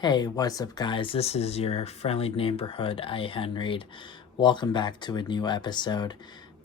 Hey, what's up guys? This is your friendly neighborhood Henry. Welcome back to a new episode.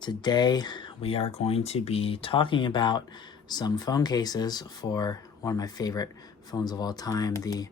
Today we are going to be talking about some phone cases for one of my favorite phones of all time, the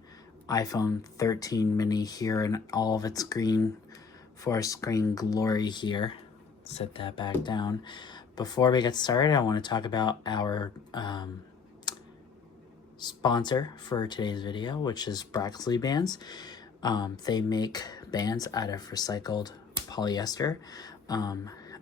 iPhone 13 mini here in all of its green forest screen glory here. Set that back down. Before we get started, I want to talk about our sponsor for today's video, which is Brackley Bands. They make bands out of recycled polyester.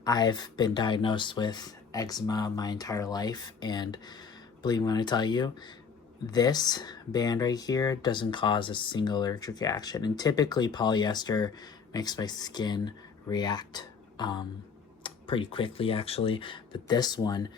I've been diagnosed with eczema my entire life, and believe me when I tell you, this band right here doesn't cause a single allergic reaction. And typically polyester makes my skin react pretty quickly actually, but this one,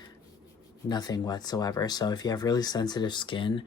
nothing whatsoever. So if you have really sensitive skin,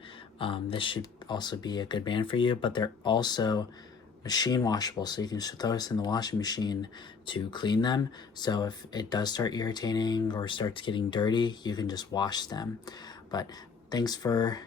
this should also be a good band for you. But they're also machine washable, so you can throw this in the washing machine to clean them. So if it does start irritating or starts getting dirty, you can just wash them. But thanks for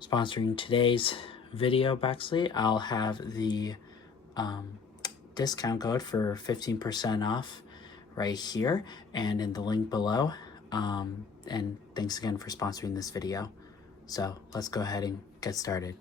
sponsoring today's video, Bexley. I'll have the discount code for 15% off right here and in the link below. And thanks again for sponsoring this video. So let's go ahead and get started.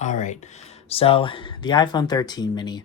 All right, so the iPhone 13 mini,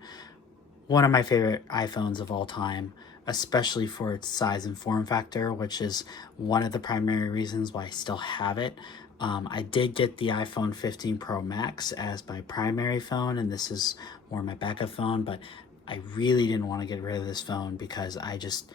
one of my favorite iPhones of all time, especially for its size and form factor, which is one of the primary reasons why I still have it. I did get the iPhone 15 Pro Max as my primary phone, and this is more my backup phone, but I really didn't want to get rid of this phone because I just,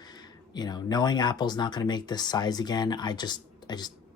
knowing Apple's not going to make this size again, I just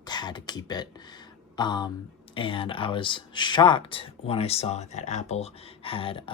had to keep it. And I was shocked when I saw that Apple had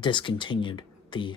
discontinued the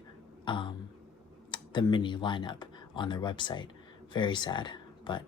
mini lineup on their website. Very sad, but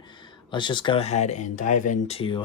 let's just go ahead and dive into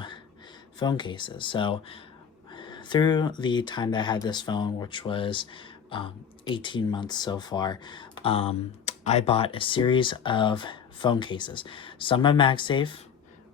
phone cases. So through the time that I had this phone, which was 18 months so far, I bought a series of phone cases. Some are MagSafe.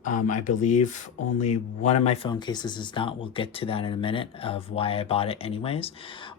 I believe only one of my phone cases is not. We'll get to that in a minute of why I bought it anyways.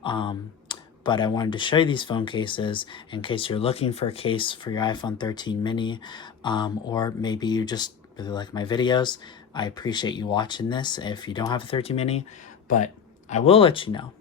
But I wanted to show you these phone cases in case you're looking for a case for your iPhone 13 mini, or maybe you just really like my videos. I appreciate you watching this if you don't have a 13 mini, but I will let you know,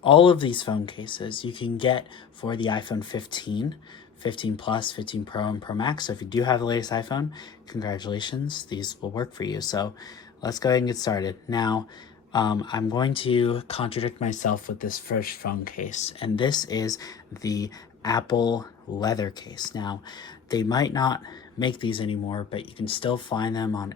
all of these phone cases you can get for the iPhone 15, 15 Plus, 15 Pro, and Pro Max. So if you do have the latest iPhone, congratulations, these will work for you. So let's go ahead and get started. Now, I'm going to contradict myself with this first phone case, and this is the Apple leather case. Now, they might not make these anymore, but you can still find them on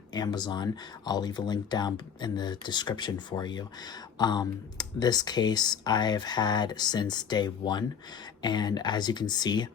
Amazon. I'll leave a link down in the description for you. This case I have had since day one, and as you can see,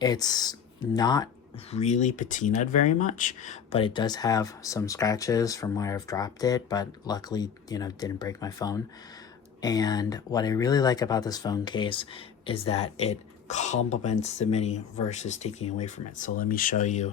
it's not really patinaed very much, but it does have some scratches from where I've dropped it, but luckily, didn't break my phone. And what I really like about this phone case is that it complements the mini versus taking away from it. So let me show you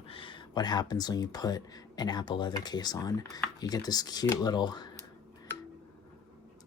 what happens when you put an Apple leather case on. You get this cute little,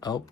oh,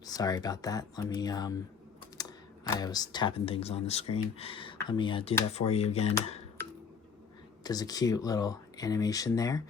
sorry about that. Let me, I was tapping things on the screen. Let me do that for you again. Does a cute little animation there.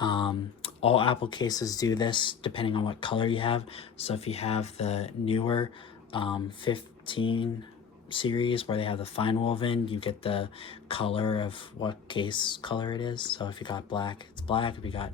All Apple cases do this depending on what color you have. So if you have the newer 15 series where they have the fine woven, you get the color of what case color it is. So if you got black, it's black. If you got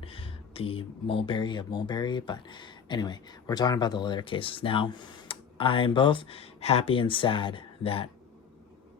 the mulberry, you have mulberry. But anyway, we're talking about the leather cases. Now, I'm both happy and sad that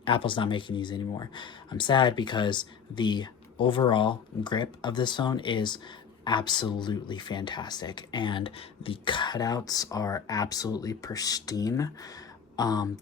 Apple's not making these anymore. I'm sad because the overall grip of this phone is absolutely fantastic, and the cutouts are absolutely pristine.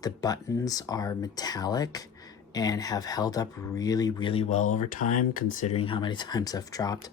The buttons are metallic and have held up really, really well over time, considering how many times I've dropped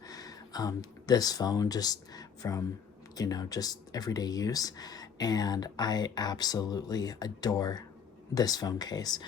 this phone just from, just everyday use. And I absolutely adore this phone case.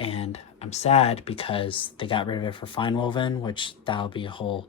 and I'm sad because they got rid of it for fine woven, which that'll be a whole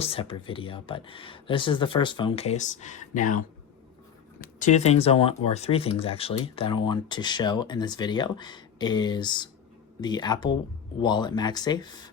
separate video. But this is the first phone case. Now, two things I want, or three things actually, that I want to show in this video is the Apple Wallet MagSafe,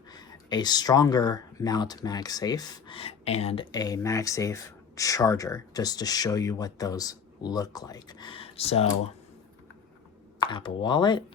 a stronger mount MagSafe, and a MagSafe charger, just to show you what those look like. So Apple Wallet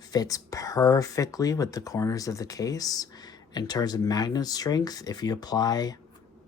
fits perfectly with the corners of the case. In terms of magnet strength, if you apply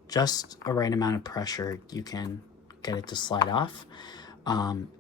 just a right amount of pressure, you can get it to slide off.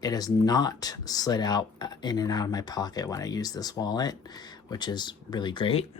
It has not slid out in and out of my pocket when I use this wallet, which is really great.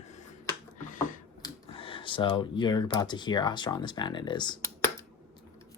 So you're about to hear how strong this magnet is.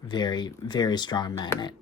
Very, very strong magnet.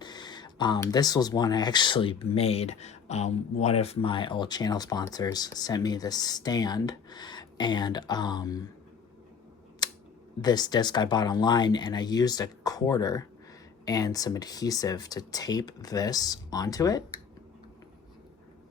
This was one I actually made. One of my old channel sponsors sent me this stand, and this disc I bought online, and I used a quarter and some adhesive to tape this onto it,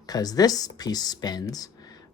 because this piece spins,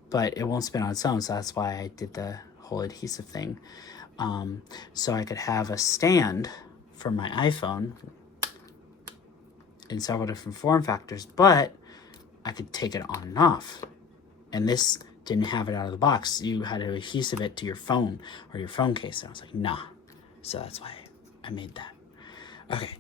but it won't spin on its own, so that's why I did the whole adhesive thing. So I could have a stand for my iPhone in several different form factors, but I could take it on and off. And this didn't have it out of the box. You had to adhesive it to your phone or your phone case. And I was like, nah. So that's why I made that. Okay.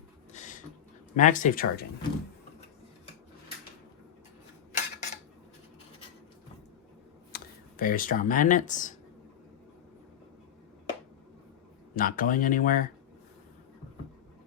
MagSafe charging. Very strong magnets. Not going anywhere.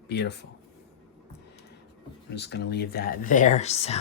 Beautiful. I'm just gonna leave that there. So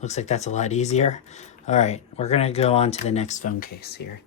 looks like that's a lot easier. All right, we're gonna go on to the next phone case here.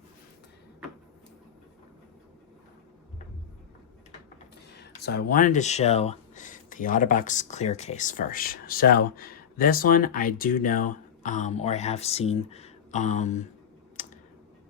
So I wanted to show the OtterBox clear case first. So this one I do know, or I have seen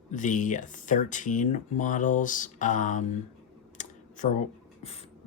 the 13 models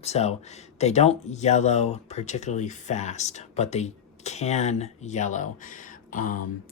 so they don't yellow particularly fast, but they can yellow.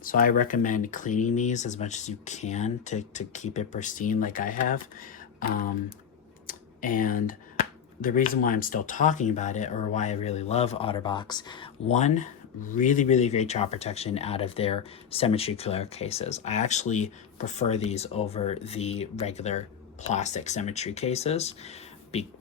So I recommend cleaning these as much as you can to keep it pristine like I have. And the reason why I'm still talking about it, or why I really love OtterBox, one, really, really great child protection out of their Symmetry clear cases. I actually prefer these over the regular plastic Symmetry cases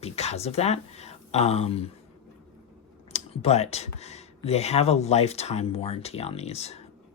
because of that. But they have a lifetime warranty on these.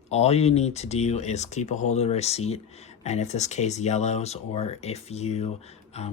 All you need to do is keep a hold of the receipt, and if this case yellows, or if you,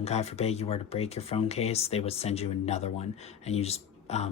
God forbid, you were to break your phone case, they would send you another one, and you just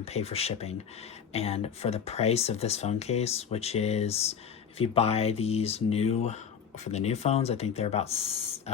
pay for shipping. And for the price of this phone case, which is, if you buy these for the new phones, I think they're about $50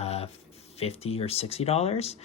or $60.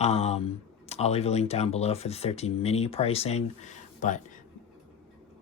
I'll leave a link down below for the 13 mini pricing. But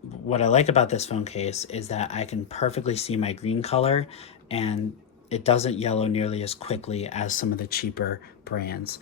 what I like about this phone case is that I can perfectly see my green color, and it doesn't yellow nearly as quickly as some of the cheaper brands.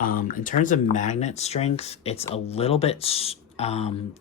In terms of magnet strength, it's a little bit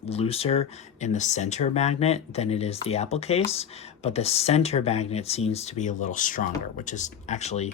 looser in the center magnet than it is the Apple case, but the center magnet seems to be a little stronger, which is actually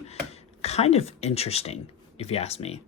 kind of interesting if you ask me.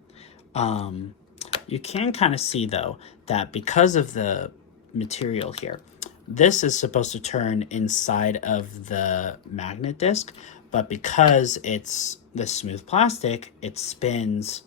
You can kind of see though that because of the material here, this is supposed to turn inside of the magnet disc, but because it's the smooth plastic, it spins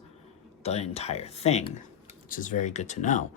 the entire thing, which is very good to know.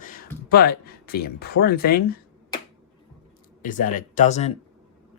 But the important thing is that it doesn't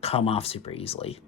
come off super easily,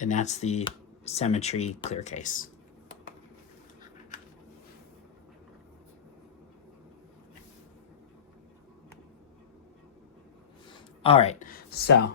and that's the Symmetry clear case. All right, so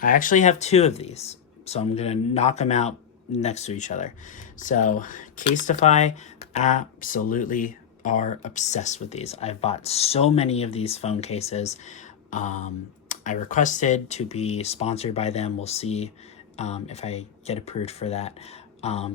I actually have two of these, so I'm gonna knock them out next to each other. So Casetify absolutely are obsessed with these. I've bought so many of these phone cases. I requested to be sponsored by them. We'll see if I get approved for that,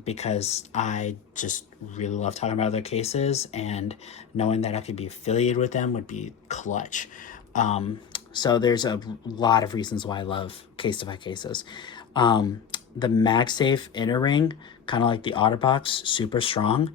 because I just really love talking about their cases, and knowing that I could be affiliated with them would be clutch. So there's a lot of reasons why I love Casetify cases. The MagSafe inner ring, kind of like the OtterBox, super strong.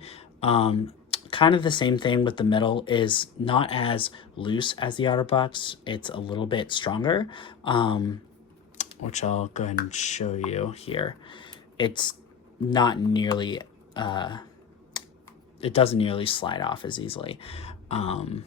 Kind of the same thing with the middle, is not as loose as the OtterBox. It's a little bit stronger, which I'll go ahead and show you here. It's not nearly, it doesn't nearly slide off as easily. And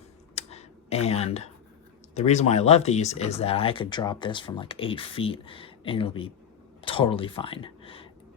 the reason why I love these is that I could drop this from like 8 feet and it'll be totally fine.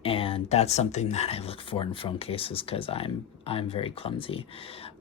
And that's something that I look for in phone cases because I'm very clumsy.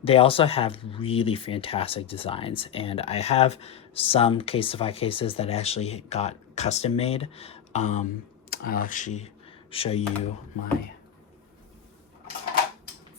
They also have really fantastic designs, and I have some Casetify cases that actually got custom made. I'll actually show you my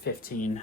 15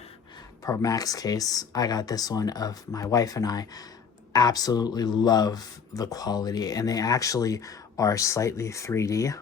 Pro Max case. I got this one of my wife and I. Absolutely love the quality, and they actually are slightly 3D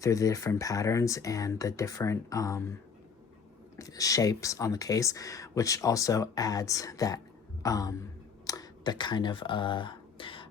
through the different patterns and the different shapes on the case, which also adds that the kind of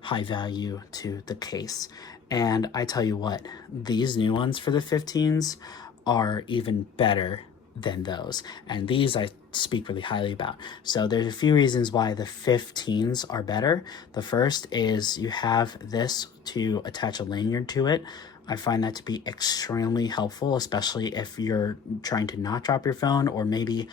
high value to the case. And I tell you what, these new ones for the 15s are even better than those, and these I speak really highly about. So there's a few reasons why the 15s are better. The first is you have this to attach a lanyard to it. I find that to be extremely helpful, especially if you're trying to not drop your phone, or maybe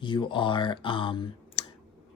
you are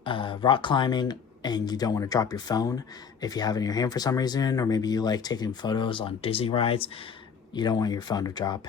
rock climbing and you don't want to drop your phone if you have it in your hand for some reason, or maybe you like taking photos on Disney rides. You don't want your phone to drop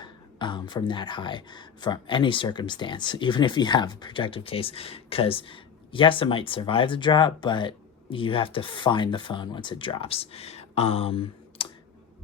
from that high from any circumstance, even if you have a protective case, because yes, it might survive the drop, but you have to find the phone once it drops.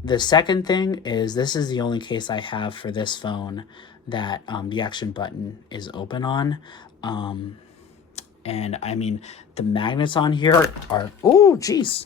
The second thing is, this is the only case I have for this phone that the action button is open on. And I mean, the magnets on here are, oh geez,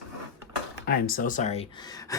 I am so sorry.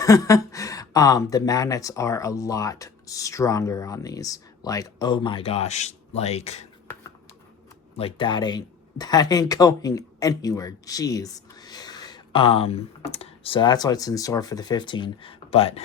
The magnets are a lot stronger on these. Like, oh my gosh, like that ain't going anywhere. Jeez. So that's what's in store for the 15. But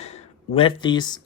with these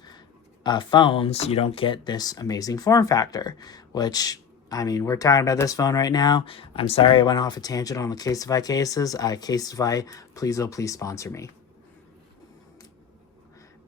phones, you don't get this amazing form factor, which, I mean, we're talking about this phone right now. I'm sorry I went off a tangent on the Casetify cases. Casetify, please, oh please sponsor me.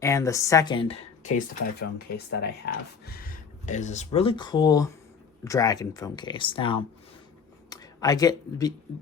And the second Casetify phone case that I have is this really cool dragon phone case. Now,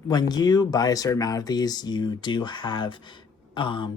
when you buy a certain amount of these, you do have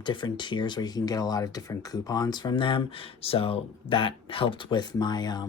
different tiers where you can get a lot of different coupons from them. So that helped with my,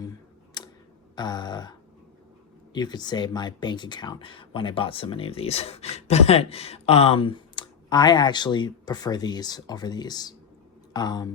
you could say my bank account when I bought so many of these. But I actually prefer these over these.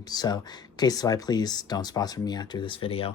So Casetify, please don't sponsor me after this video.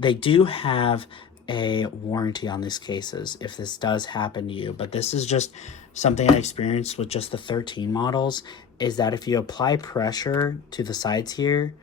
They do have a warranty on these cases if this does happen to you, but this is just something I experienced with just the 13 models, is that if you apply pressure to the sides here,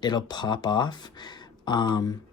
it'll pop off,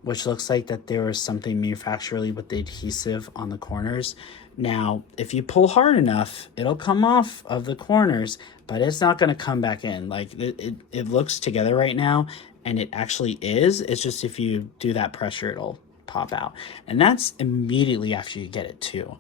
which looks like that there was something manufacturally with the adhesive on the corners. Now, if you pull hard enough, it'll come off of the corners, but it's not going to come back in. Like, it looks together right now, and it actually is. It's just if you do that pressure, it'll pop out. And that's immediately after you get it too.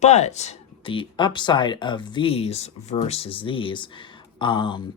But the upside of these versus these,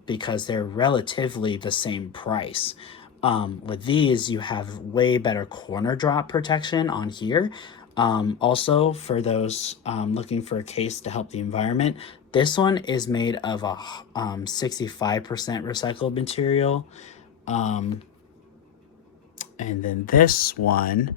because they're relatively the same price, with these, you have way better corner drop protection on here. Also, for those looking for a case to help the environment, this one is made of a 65% recycled material. And then this one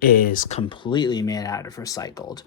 is completely made out of recycled.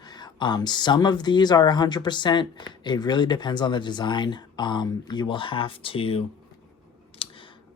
Some of these are 100%. It really depends on the design. You will have to,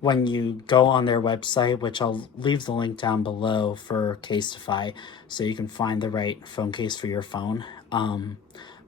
when you go on their website, which I'll leave the link down below for Casetify, so you can find the right phone case for your phone.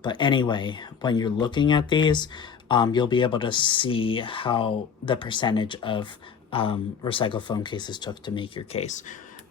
But anyway, when you're looking at these, you'll be able to see how the percentage of recycled phone cases took to make your case.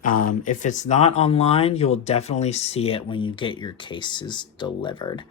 If it's not online, you will definitely see it when you get your cases delivered.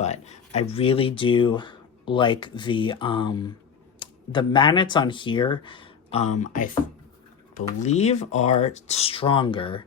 but I really do like the magnets on here. I believe are stronger.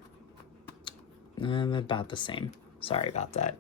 About the same. Sorry about that.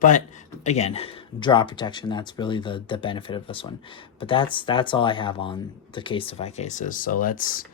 But again, drop protection, that's really the benefit of this one. But that's all I have on the Casetify cases. So let's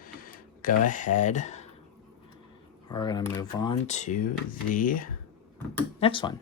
go ahead. We're going to move on to the next one.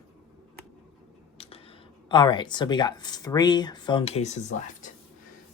All right, so we got 3 phone cases left.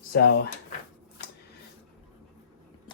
So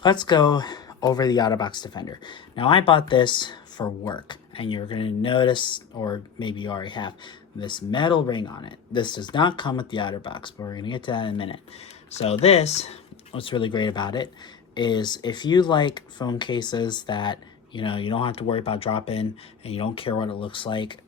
let's go over the OtterBox Defender. Now, I bought this for work, and you're going to notice, or maybe you already have, this metal ring on it. This does not come with the OtterBox, but we're going to get to that in a minute. So this, what's really great about it, is if you like phone cases that, you know, you don't have to worry about drop-in, and you don't care what it looks like,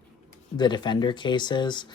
the Defender cases,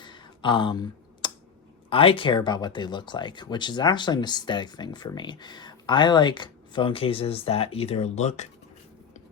I care about what they look like, which is actually an aesthetic thing for me. I like phone cases that either look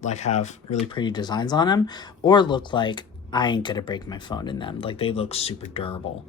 like have really pretty designs on them or look like I ain't gonna break my phone in them. Like, they look super durable.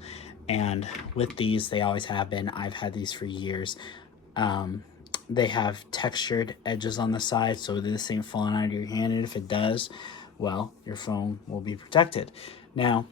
And with these, they always have been. I've had these for years. They have textured edges on the side, so this ain't falling out of your hand. And if it does, well, your phone will be protected. Now,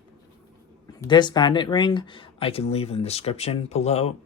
this magnet ring, I can leave in the description below.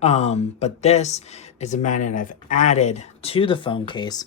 But this is a magnet I've added to the phone case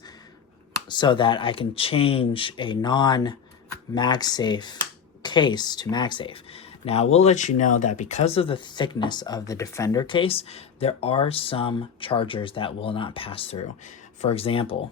so that I can change a non-MagSafe case to MagSafe. Now, we'll let you know that because of the thickness of the Defender case, there are some chargers that will not pass through. For example,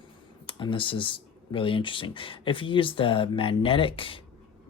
and this is really interesting, if you use the magnetic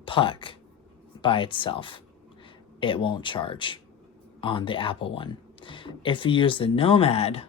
puck by itself, it won't charge on the Apple one. If you use the Nomad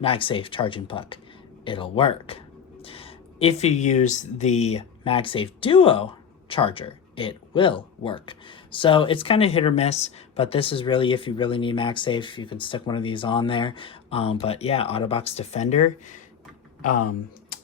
MagSafe charging puck, it'll work. If you use the MagSafe Duo charger, it will work. So it's kind of hit or miss, but this is really, if you really need MagSafe, you can stick one of these on there. But yeah, OtterBox Defender.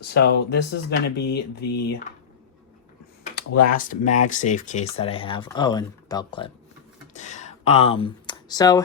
So this is going to be the last MagSafe case that I have. Oh, and belt clip. So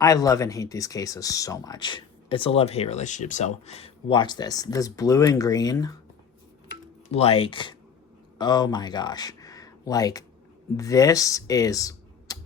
I love and hate these cases so much. It's a love-hate relationship. So watch this. This blue and green, like, oh my gosh. Like, this is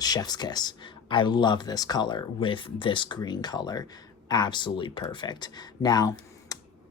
chef's kiss. I love this color with this green color. Absolutely perfect. Now,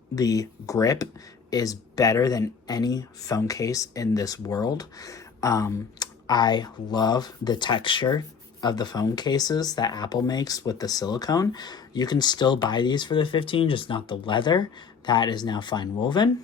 the grip is better than any phone case in this world. I love the texture of the phone cases that Apple makes with the silicone. You can still buy these for the $15, just not the leather. That is now fine woven.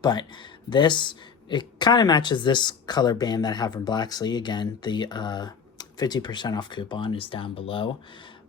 But this, it kind of matches this color band that I have from Blacksley. Again, the 50% off coupon is down below.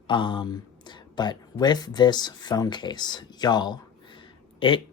But with this phone case, y'all, it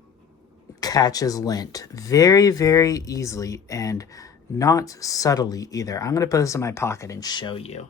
catches lint very, very easily and not subtly either. I'm going to put this in my pocket and show you.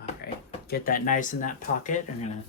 All right, get that nice in that pocket. I'm going to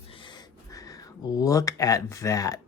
look at that.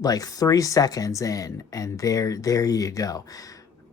Like 3 seconds in, and there you go.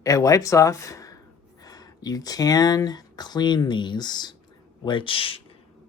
It wipes off. You can clean these, which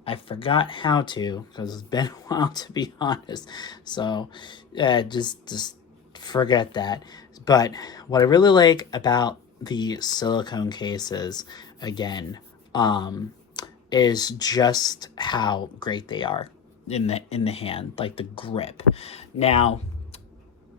I forgot how to because it's been a while, to be honest. So just forget that. But what I really like about the silicone cases, again, is just how great they are in the hand, like the grip. Now,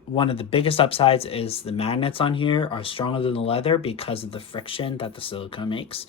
one of the biggest upsides is the magnets on here are stronger than the leather because of the friction that the silicone makes.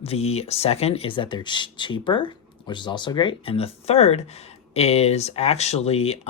The second is that they're cheaper, which is also great. And the third is actually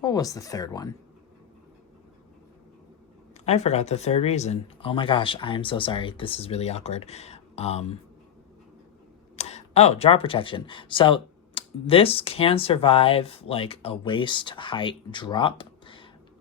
what was the third one? I forgot the third reason. Oh my gosh, I am so sorry. This is really awkward. Oh, drop protection. So this can survive like a waist height drop.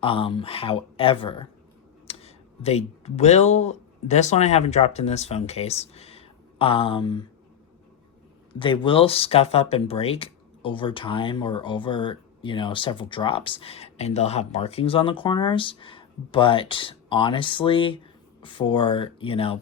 However, they will, this one I haven't dropped in this phone case. They will scuff up and break over time or over you know, several drops, and they'll have markings on the corners. But honestly, for, you know,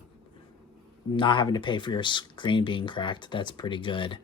not having to pay for your screen being cracked, that's pretty good.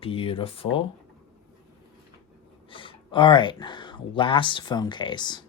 Beautiful. All right, last phone case.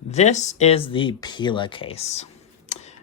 This is the Pela case.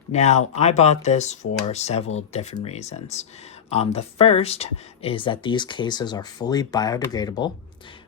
Now, I bought this for several different reasons. The first is that these cases are fully biodegradable,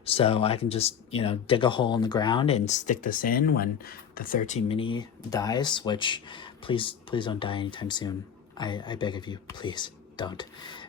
so I can just, you know, dig a hole in the ground and stick this in when the 13 mini dies, which please don't die anytime soon. I beg of you, please don't.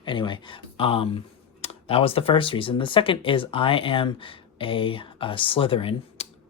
Anyway, that was the first reason. The second is I am a Slytherin.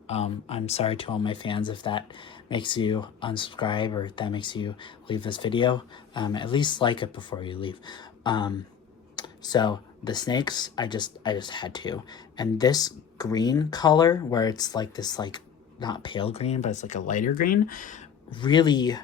I'm sorry to all my fans if that makes you unsubscribe or that makes you leave this video. At least like it before you leave. So the snakes, I just had to. And this green color, where it's like this, like, not pale green, but it's like a lighter green, really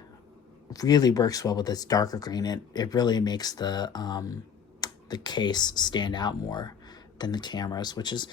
works well with this darker green. It really makes the case stand out more than the cameras, which is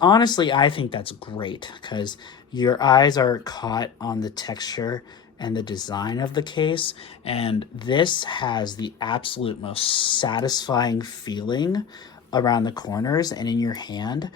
honestly, I think that's great, because your eyes are caught on the texture and the design of the case, and this has the absolute most satisfying feeling around the corners and in your hand.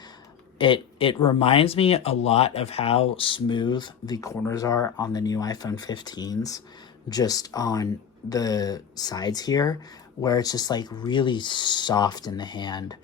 It reminds me a lot of how smooth the corners are on the new iPhone 15s, just on the sides here, where it's just like really soft in the hand,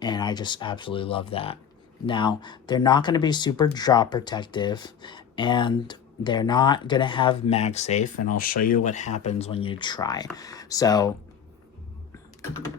and I just absolutely love that. Now, they're not going to be super drop protective, and they're not going to have MagSafe, and I'll show you what happens when you try. So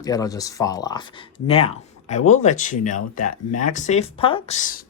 it'll just fall off. Now, I will let you know that MagSafe pucks,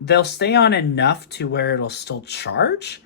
they'll stay on enough to where it'll still charge,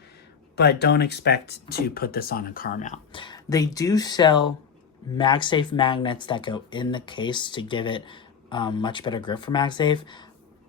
but don't expect to put this on a car mount. They do sell MagSafe magnets that go in the case to give it much better grip for MagSafe.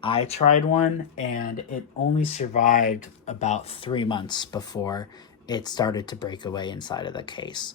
I tried one, and it only survived about 3 months before it started to break away inside of the case.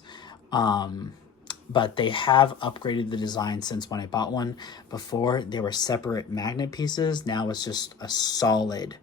But they have upgraded the design since when I bought one. Before, they were separate magnet pieces. Now it's just a solid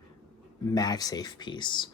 MagSafe piece.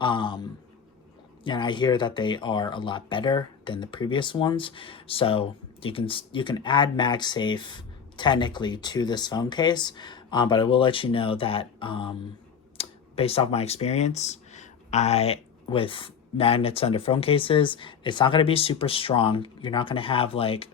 And I hear that they are a lot better than the previous ones. So you can add MagSafe technically to this phone case. But I will let you know that based off my experience, with magnets under phone cases, it's not going to be super strong. You're not going to have like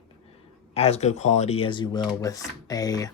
as good quality as you will with a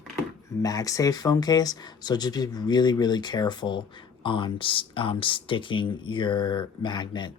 MagSafe phone case. So just be really careful on sticking your magnet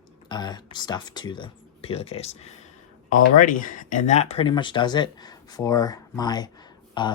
stuff to the Pela case. Alrighty, and that pretty much does it for my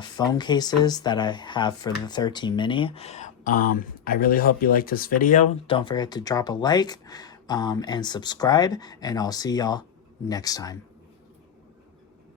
phone cases that I have for the 13 mini. I really hope you liked this video. Don't forget to drop a like and subscribe, and I'll see y'all next time.